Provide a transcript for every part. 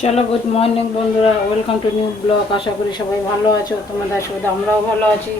চলো, good morning বন্ধুরা, welcome to new blog. আশা করি সবাই ভালো আছো। তোমাদের সাথে আমরাও ভালো আছি।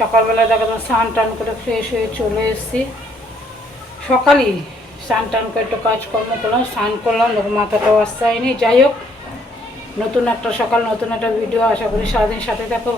সকালবেলা দেখো তো স্নান টান করে ফ্রেশ হয়ে চলে এসেছি। সকালই স্নান টান করে একটু কাজকর্ম করলাম, স্নান করলাম, দেখো মাথাটাও আসতে হয়নি। যাই হোক, নতুন একটা সকাল, নতুন একটা ভিডিও। আশা করি সারাদিন সাথে থাকো।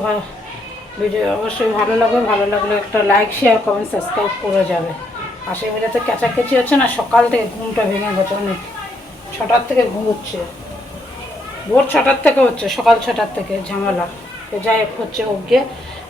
ভিডিও অবশ্যই ভালো লাগলে একটা লাইক, শেয়ার, কমেন্ট, সাবস্ক্রাইব করে যাবে। পাশের মিলে ক্যাচাকেচি হচ্ছে না, সকাল থেকে ঘুমটা ভেঙে গেছে অনেক। 6টার থেকে ঘুম হচ্ছে, ভোর 6টার থেকে হচ্ছে, সকাল 6টার থেকে ঝামেলা। যাই হোক, হচ্ছে ওকে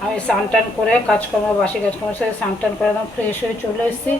আমি স্নান টান করে কাজকর্ম, বাসি কাজকর্ম সাথে স্নান টান করে একদম ফ্রেশ হয়ে চলে এসেছি।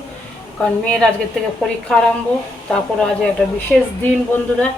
কারণ মেয়ের আজকের থেকে পরীক্ষা আরম্ভ। তারপরে আজ একটা বিশেষ দিন বন্ধুরা।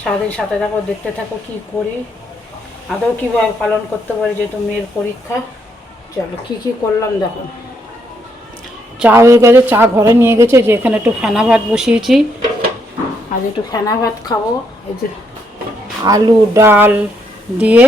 সারাদিন সাথে থাকো, দেখতে থাকো কী করি, আদৌ কীভাবে পালন করতে পারি যেহেতু মেয়ের পরীক্ষা। চলো কী করলাম দেখো। চা হয়ে গেছে, চা ঘরে নিয়ে গেছে, যে এখানে একটু ফেনা ভাত বসিয়েছি। আজ একটু ফেনা ভাত খাবো। এই যে আলু ডাল দিয়ে,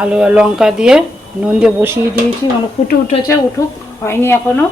আলু আর লঙ্কা দিয়ে নুন দিয়ে বসিয়ে দিয়েছি, মানে ফুটে উঠেছে, উঠুক, হয়নি এখনও।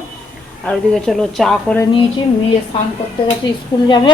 আর ওদিকে চলো চা করে নিয়েছি, মেয়ে স্নান করতে গেছে, স্কুল যাবে।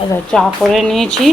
আচ্ছা, চা করে নিয়েছি।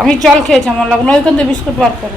আমি জল খেয়েছি, আমার লাগলো ওইখান থেকে বিস্কুট বার করে।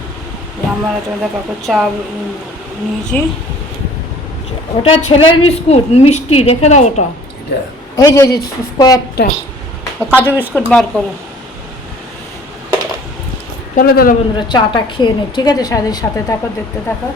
আমার দেখো চা নিয়েছি। ওটা ছেলের বিস্কুট, মিষ্টি রেখে দাও ওটা। এই যে কয়েকটা কাজু বিস্কুট বার করো। চলো বন্ধুরা, চাটা খেয়ে নিই, ঠিক আছে? সারাদিন সাথে থাকো, দেখতে থাকো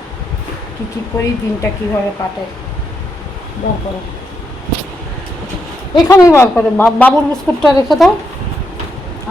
কী করি, দিনটা কীভাবে কাটাই। বার করো, এখানেই বার করো। বাবুর বিস্কুটটা রেখে দাও,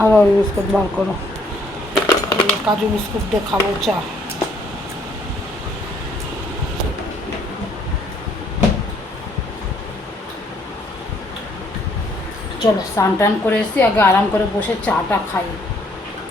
আর ওই বিস্কুট বার করো। কাজু বিস্কুট দিয়ে খাবো চা। চলো, স্নান টান করে এসেছি, আগে আরাম করে বসে চাটা খাই।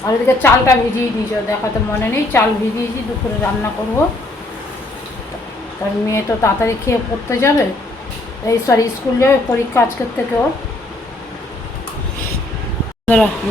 আর ওদিকে চালটা ভিজিয়ে দিয়েছি, দেখাতে মনে নেই, চাল ভিজিয়েছি, দুপুরে রান্না করবো। কারণ মেয়ে তো তাড়াতাড়ি খেয়ে পড়তে যাবে, স্কুল যাবে, পরীক্ষা আজকের থেকে ওর।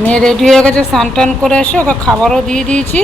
মেয়ে রেডি হয়ে গেছে, স্নান টান করে এসে ওকে খাবারও দিয়ে দিয়েছি,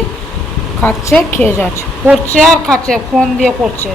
খাচ্ছে, খেয়ে যাচ্ছে, পড়ছে আর খাচ্ছে, ফোন দিয়ে পড়ছে।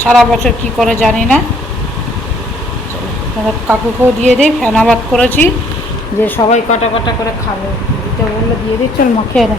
সারা বছর কি করে জানি না। কাকুকেও দিয়ে দিই, ফেনা ভাত করেছি, যে সবাই কাটা কাটা করে খাবে, দিতে বললো দিয়ে দিই। চল মা খেয়ে নে,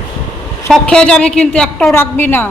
সব খেয়ে যাবি কিন্তু একটাও রাখবি না।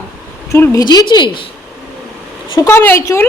চুল ভিজিয়েছিস, শুকাবে এই চুল।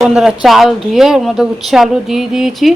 বন্ধুরা, চাল ধুয়ে ওর মধ্যে উচ্ছে আলু দিয়ে দিয়েছি,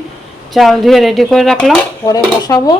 চাল ধুয়ে রেডি করে রাখলাম, পরে বসাবো।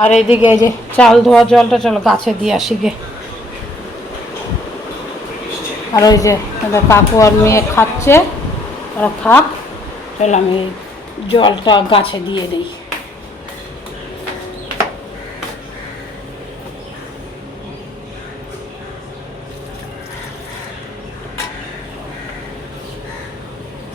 আর এইদিকে এই যে চাল ধোয়া জলটা, চলো গাছে দিয়ে আসি গে। আর ওই যে কাকু আর মেয়ে খাচ্ছে, ওরা খাক, চলো আমি জলটা গাছে দিয়ে দিই।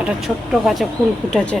একটা ছোট্ট গাছে ফুল ফুটেছে।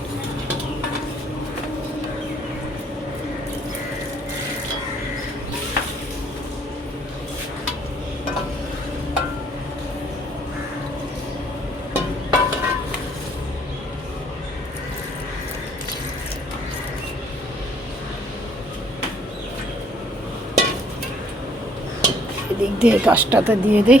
এদিক দিয়ে গাছটাতে দিয়ে দিই।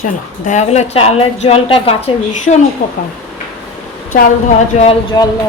চলো, দেখা গেলো চালের জলটা গাছে ভীষণ উপকার। চাল ধোয়া জল,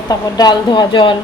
তারপর ডাল ধোয়া জল।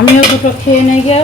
আমিও দুটো খেয়ে নিয়ে গিয়ে,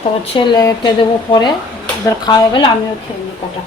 তারপর ছেলেকে দেবো পরে, ওদের খাওয়া গেলে আমিও খেয়ে নিই কটা।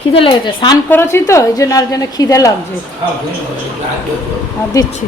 খিদে লেগেছে, স্নান করেছি তো এই জন্য, আর জন্য খিদে লাগছে। দিচ্ছি।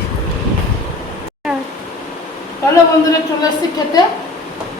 চলো বন্ধুরা, চলে এসেছি খেতে।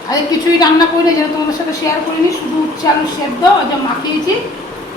আরে কিছুই রান্না করিনি, যেন তোমাদের সাথে শেয়ার করিনি, শুধু উচ্ছে আলু সেদ্ধ যে মাখিয়েছি,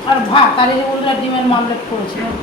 আর ভাত, আর এই যে বন্ধুরা ডিমের মামলেট করেছিলাম।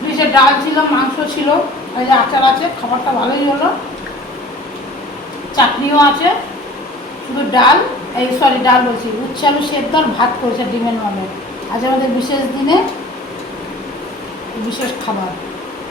ফ্রিজে ডাল ছিল, মাংস ছিল, এই যে আচার আছে, খাবারটা ভালোই হলো। চাটনিও আছে, শুধু ডাল, ডাল বলছি, উচ্ছে আলু সেদ্ধ আর ভাত করেছে, ডিমের মামলেট। আজ আমাদের বিশেষ দিনে বিশেষ খাবার,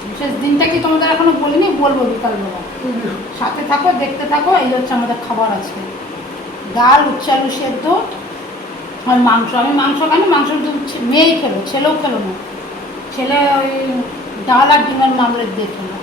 বিশেষ দিনটা কি তোমাদের এখনো বলিনি, বলবো বিকালবেলা। সাথে থাকো, দেখতে থাকো। এই হচ্ছে আমাদের খাবার আজকে, ডাল, উচ্ছে আলু সেদ্ধ আর মাংস। আমি মাংস খাই না, মাংস মেয়েই খেলো, ছেলেও খেলো না। ছেলে ওই ডাল আর ডিমের মামলেট দিয়ে খেলো।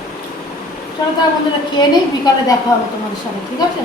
চলো তার বন্ধুরা খেয়ে নেই, বিকালে দেখা হবে তোমাদের সাথে, ঠিক আছে?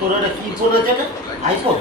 তোরা কি ফোন আছে না? আইফোন?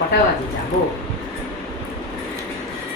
কটা বাজে যাবো?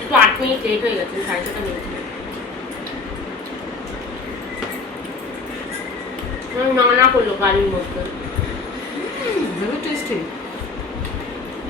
একটু 8 মিনিট লেট হয়ে গেছে, 6:30 মিনিট। না করলো গাড়ির মধ্যে, ভেরি টেস্টি।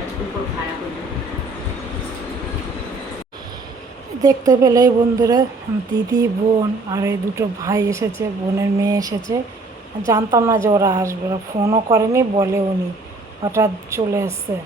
আজকে পর ভাড়া করলো। দেখতে পেলে বন্ধুরা, দিদি, বোন আর এই দুটো ভাই এসেছে, বোনের মেয়ে এসেছে। জানতাম না যে ওরা আসবে, ওরা ফোনও করেনি, বলেও নি, হঠাৎ চলে এসছে।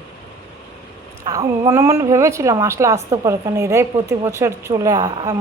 মনে মনে ভেবেছিলাম আসলে আসতে পারে, কারণ এরাই প্রতি বছর চলে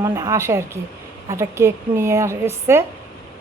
মানে আসে আর কি। একটা কেক নিয়ে এসছে,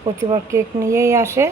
প্রতিবার কেক নিয়েই আসে,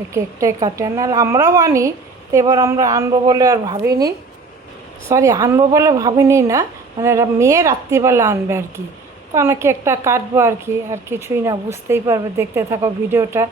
এই কেকটাই কাটে। নাহলে আমরাও আনি, তো এবার আমরা আনবো বলে আর ভাবিনি, আনবো বলে ভাবিনি না, মানে মেয়ে রাত্রিবেলা আনবে আর কি। তো আমরা কেকটা কাটবো আর কি, আর কিছুই না। বুঝতেই পারবে, দেখতে থাকো ভিডিওটা।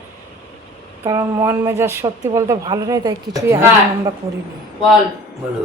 কারণ মন মেজাজ সত্যি বলতে ভালো নেই, তাই কিছুই আয়োজন আমরা করিনি। বল বলো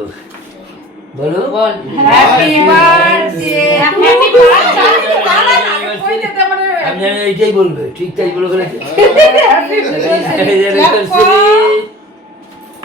বলো বল হ্যাপি বার্থডে, হ্যাপি আমি জানি এইটাই বলবে, ঠিক তাই বলে ফেলেছে।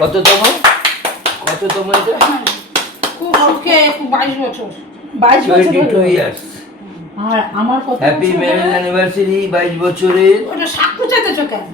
কততম কততম এটা? খুব সুখে, 22 বছর। 22 ইয়ার্স। আর আমার কত হ্যাপি ম্যারেজ অ্যানিভার্সারি, 22 বছরের। ওটা সাক্ষ্য চাইতেছো কেন?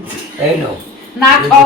এই নাও, না খাও,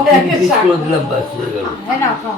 করে দিলাম, বাস হয়ে গেল। হ্যাঁ না খাও।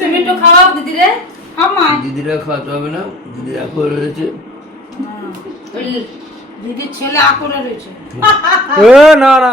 তুমি একটু খাওয়াও দিদি রে। আমার দিদিরা খাওয়াতে হবে না, দিদিরা করে রয়েছে। ওই দিদির ছেলে আকরে রয়েছে। না না,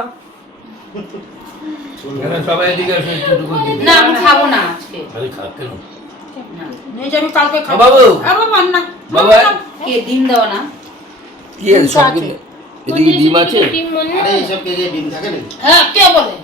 সবাই এদিকে আসে, একটু দিদি। না আমি খাবো না আজকে। আরে খা, কেন? নিয়ে যাবি কালকে খাবো। বাবু। বাবা না বাবা। কে ডিম দাও না? কি আছে সবগুলো? এদিকে ডিম আছে? আরে এইসব কেকে ডিম থাকে নাকি? হ্যাঁ, কে বলে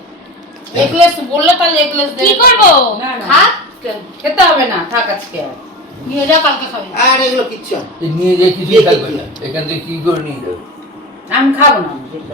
এগলেস বললে তাহলে এগলেস দে। কি করবো? না না থাক, খেতে হবে না, থাক আজকে আর। নিয়ে যা, কালকে খাবি। আর এগুলো কিচ্ছু না। এই নিয়ে যাই, কিছু থাকবে না, এখান থেকে কি করে নিয়ে যাবে? আমি খাবো না।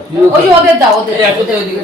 তুইও ওই যে ওদের দাও, ওদের এই আসো তো এদিকে।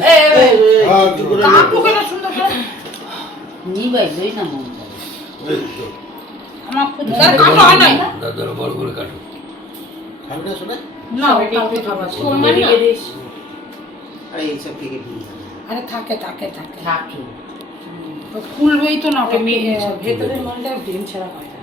একটু করে কাকু কেন সুন্দর করে নিবাই লই না মন করে। আমার খুব কাকু হয় নাই। দাদারা বড় করে কাটো। খাবি না শোনা? না কালকে খাবো। সোমবার না? আরে এইসব কেকে ডিম থাকে না। আরে থাকে থাকে থাকে, থাকি। তো খুলবেই তো না, ওটা ভেতরের ভেতরের মনটা ডিম ছাড়া হয় না।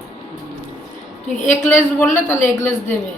ঠিক এগলেস বললে তাহলে এগলেস দেবে।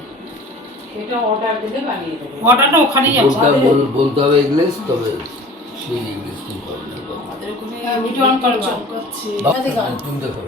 এটা অর্ডার দিলে বানিয়ে দেবে। অর্ডারটা ওখানেই আছে। বলতে হবে এগলেস, তবে সেই এগলেস তুমি পাবে না বাবা। ভিডিও অন করছো। তুমি দেখো।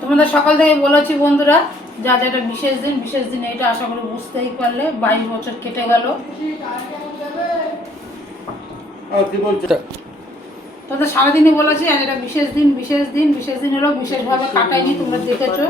তোমাদের সকাল থেকে বলেছি বন্ধুরা, যা যেটা বিশেষ দিন, বিশেষ দিন এইটা আশা করি বুঝতেই পারলে। 22 বছর কেটে গেল। আর কি বলছো? তোদের সারাদিনই বলেছি আজ এটা বিশেষ দিন, বিশেষ দিন, বিশেষ দিন হলো। বিশেষভাবে কাটাইনি, তোমরা দেখেছো।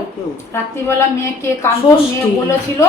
রাত্রিবেলা মেয়েকে কাঁদো, মেয়ে বলেছিল।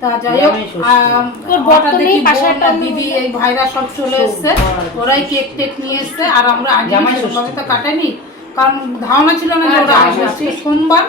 তা যাই হোক, হঠাৎ দেখি বোন, দিদি, এই ভাইরা সব চলে এসছে। ওরাই কেক টেক নিয়ে এসছে। আর আমরা আজ সেভাবে তো কাটাইনি, কারণ ধারণা ছিল না যে ওরা আসবে। আজকে সোমবার,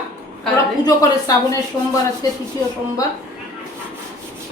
ওরা পুজো করে, শ্রাবণের সোমবার, আজকে 3য় সোমবার।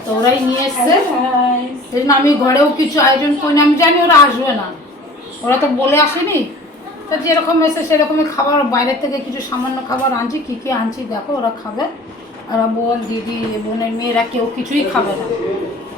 তো ওরাই নিয়ে এসছে। সেই জন্য আমি ঘরেও কিছু আয়োজন করিনি। আমি জানি ওরা আসবে না, ওরা তো বলে আসেনি। তা যেরকম এসে সেরকমই খাবার, বাইরের থেকে কিছু সামান্য খাবার আনছি। কী কী আনছি দেখো, ওরা খাবে। আর বোন, দিদি, বোনের মেয়েরা কেউ কিছুই খাবে না,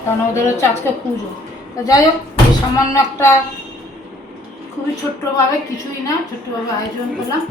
কারণ ওদের হচ্ছে আজকে পুজো। তো যাই হোক, এই সামান্য একটা খুবই ছোট্টভাবে, কিছুই না, ছোট্টভাবে আয়োজন করলাম।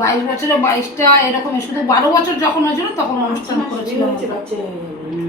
22 বছরে 22টা এরকমই। শুধু 12 বছর যখন হয়েছিল তখন অনুষ্ঠান করেছিলাম।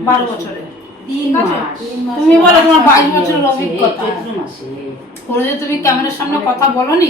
12 বছরে। ঠিক আছে, তুমি বলো তোমার 22 বছরের অভিজ্ঞতা। ওরা যে তুমি ক্যামেরার সামনে কথা বলনি,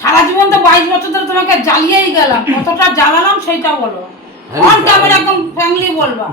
সারা জীবন তো 22 বছর ধরে তোমাকে জ্বালিয়েই গেলাম। কতটা জ্বালালাম সেইটা বলো। অন ক্যামেরা একদম ফ্র্যাঙ্কলি বলবা।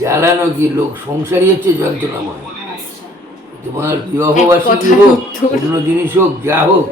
জ্বালানো কি, লোক সংসারই হচ্ছে যন্ত্রণাময়। তোমার বিবাহবার্ষিকী হোক, অন্য জিনিস হোক, যা হোক,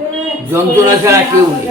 যন্ত্রণা ছাড়া কেউ নেই।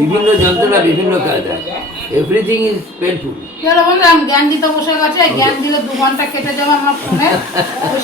বিভিন্ন যন্ত্রণা, বিভিন্ন কাজ আছে। Everything is painful. চলো বন্ধু, আমি জ্ঞান দিতে বসে গেছে। জ্ঞান দিলে 2 ঘন্টা কেটে যাবে আমার ফোনে।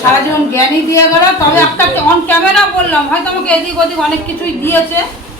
সারা জীবন জ্ঞানই দিয়ে গেল। তবে একটা অন ক্যামেরা বললাম, হয়তো আমাকে এদিক ওদিক অনেক কিছুই দিয়েছে,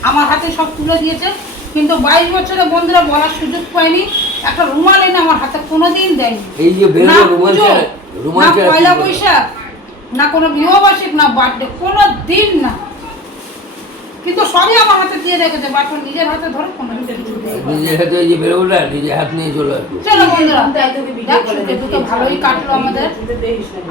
আমার হাতে সব তুলে দিয়েছে। কিন্তু 22 বছরে বন্ধুরা বলার সুযোগ পাইনি, একটা রুমাল এনে আমার হাতে কোনোদিন দেয়নি। এই যে না বেরোলো রুমাল পুজো, ছাড়া, রুমাল না ছাড়া পয়লা কি করে? বৈশাখ, না কোনো বিবাহবার্ষিক, না বার্থডে, কোনো দিন না। কিন্তু সবই আমার হাতে দিয়ে রেখেছে, বাট নিজের হাতে ধরে কোনো দিন কিছু দেয়নি। নিজের হাতে এই যে বেরোলো না, নিজের হাত নিয়ে চলে আসবো। চলো বন্ধুরা, দেখ, শুধু তো ভালোই কাটলো আমাদের।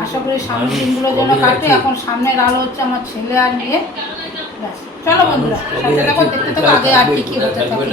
আশা করি সামনের দিনগুলো যেন কাটে। এখন সামনের আলো হচ্ছে আমার ছেলে আর মেয়ে। ব্যাস, চলো বন্ধুরা, সাথে দেখো, দেখতে থাকো আগে আর কি কি হতে থাকে।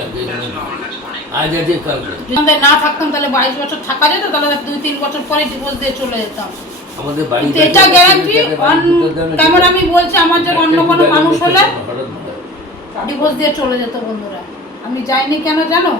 আজ আছে কাল নেই। যদি আমাদের না থাকতাম তাহলে 22 বছর থাকা যেত, তাহলে 2-3 বছর পরে ডিভোর্স দিয়ে চলে যেতাম। আমাদের কিন্তু বাড়িতে এটা গ্যারান্টি, তেমন আমি বলছি, আমার যে অন্য কোনো মানুষ হলে ডিভোর্স দিয়ে চলে যেত বন্ধুরা। আমি যাইনি কেন জানো?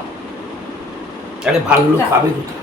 আরে ভালো লোক পাবে কোথায়?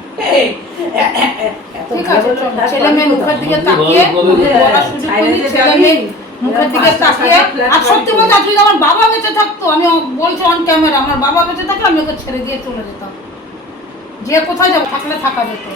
ঠিক আছে, চলো। ছেলে মেয়ে মুখের দিকে তাকিয়ে বলার সুযোগ পেলে, ছেলে মেয়ে মুখের দিকে তাকিয়ে। আর সত্যি বলতে, আজ যদি আমার বাবা বেঁচে থাকতো, আমি বলছি অন ক্যামেরা, আমার বাবা বেঁচে থাকলে আমি ওকে ছেড়ে দিয়ে চলে যেতাম। যে কোথায় যাবো, থাকলে থাকা যেত।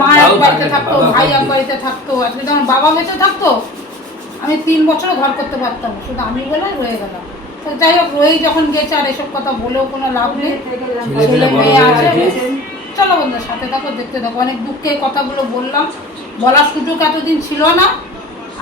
মা এক বাড়িতে থাকতো, ভাই এক বাড়িতে থাকতো। আজকে যদি আমার বাবা বেঁচে থাকতো, আমি 3 বছরও ঘর করতে পারতাম না। শুধু আমি বলে রয়ে গেলাম। তো যাই হোক, রয়েই যখন গেছে, আর এসব কথা বলেও কোনো লাভ নেই। ছেলে মেয়ে আছে। চলো বন্ধু, সাথে থাকো, দেখতে থাকো। অনেক দুঃখের কথাগুলো বললাম, বলার সুযোগ এতদিন ছিল না,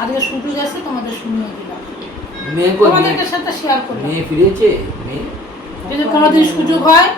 আজকে সুযোগ এসে তোমাদের শুনিয়ে দিলাম, মেয়ে তোমাদেরকে সাথে শেয়ার করলাম। মেয়ে ফিরেছে, মেয়ে যদি কোনোদিন সুযোগ হয়,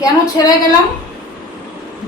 কেন ছেড়ে গেলাম,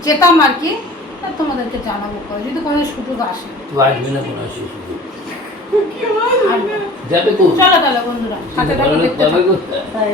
যেতাম আর কি, তা তোমাদেরকে জানাবো করে, যদি কোনো সুযোগ আসে। তুই আসবে না কোনো সুযোগ যাবে তো। চলো তাহলে বন্ধুরা, সাথে থাকো, দেখতে যাবে থাকো। কোথায়?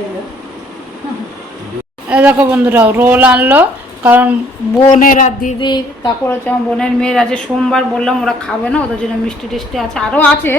এই দেখো বন্ধুরা, রোল আনলো, কারণ বোনের আর দিদির, তারপর হচ্ছে আমার বোনের মেয়ের আছে সোমবার, বললাম ওরা খাবে না, ওদের জন্য মিষ্টি টিষ্টি আছে, আরও আছে।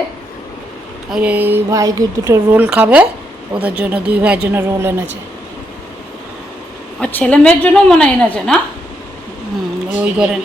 আর এই ভাই দুটো রোল খাবে, ওদের জন্য, 2 ভাইয়ের জন্য রোল এনেছে। আর ছেলে মেয়ের জন্য মনে হয় এনেছে না? ওই ঘরে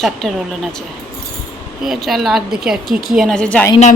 4টে রোল এনেছে। ঠিক আছে, চল আর দেখি আর কী কী এনেছে, জানি না।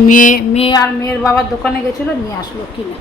মেয়ে আর মেয়ের বাবার দোকানে গেছিলো, নিয়ে আসলো কিনে।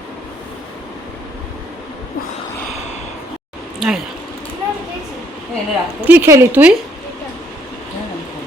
কি খেলি তুই?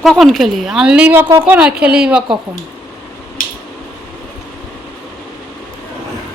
কখন খেলি? আনলি বা কখন, আর খেলি বা কখন?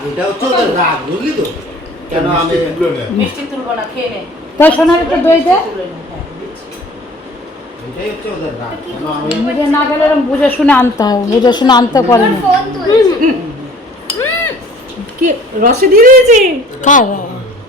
এটা হচ্ছে ওদের রাগ, বুঝলি তো? কেন আমি মিষ্টি তুলবো না, খেয়ে নে। তাই সোনার একটু দই দে। এটাই হচ্ছে ওদের রাগ, কেন আমি নিজে না গেলে এরকম বুঝে শুনে আনতে হবে, বুঝে শুনে আনতে পারি না। কি রসে দিয়ে দিয়েছি? খা,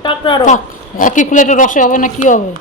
টাকরারো। থাক। একই প্লেটে রসে হবে না, কি হবে?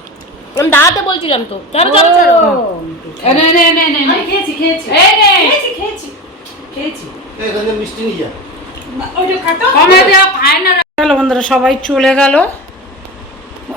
আমি দাঁড়াতে বলছিলাম তো। চলো চলো চলো। আমি খেয়েছি খেয়েছি। খেয়েছি খেয়েছি খেয়েছি। এখানে মিষ্টি নিয়ে যা। ওইটা খাতো। চলো বন্ধুরা, সবাই চলে গেল।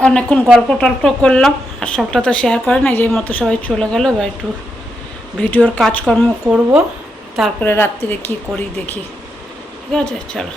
অনেকক্ষণ গল্প টল্প করলাম, আর সবটা তো শেয়ার করে না, যেই মতো সবাই চলে গেল। এবার একটু ভিডিওর কাজকর্ম করব, তারপরে রাত্রিরে কি করি দেখি। ঠিক আছে, চলো।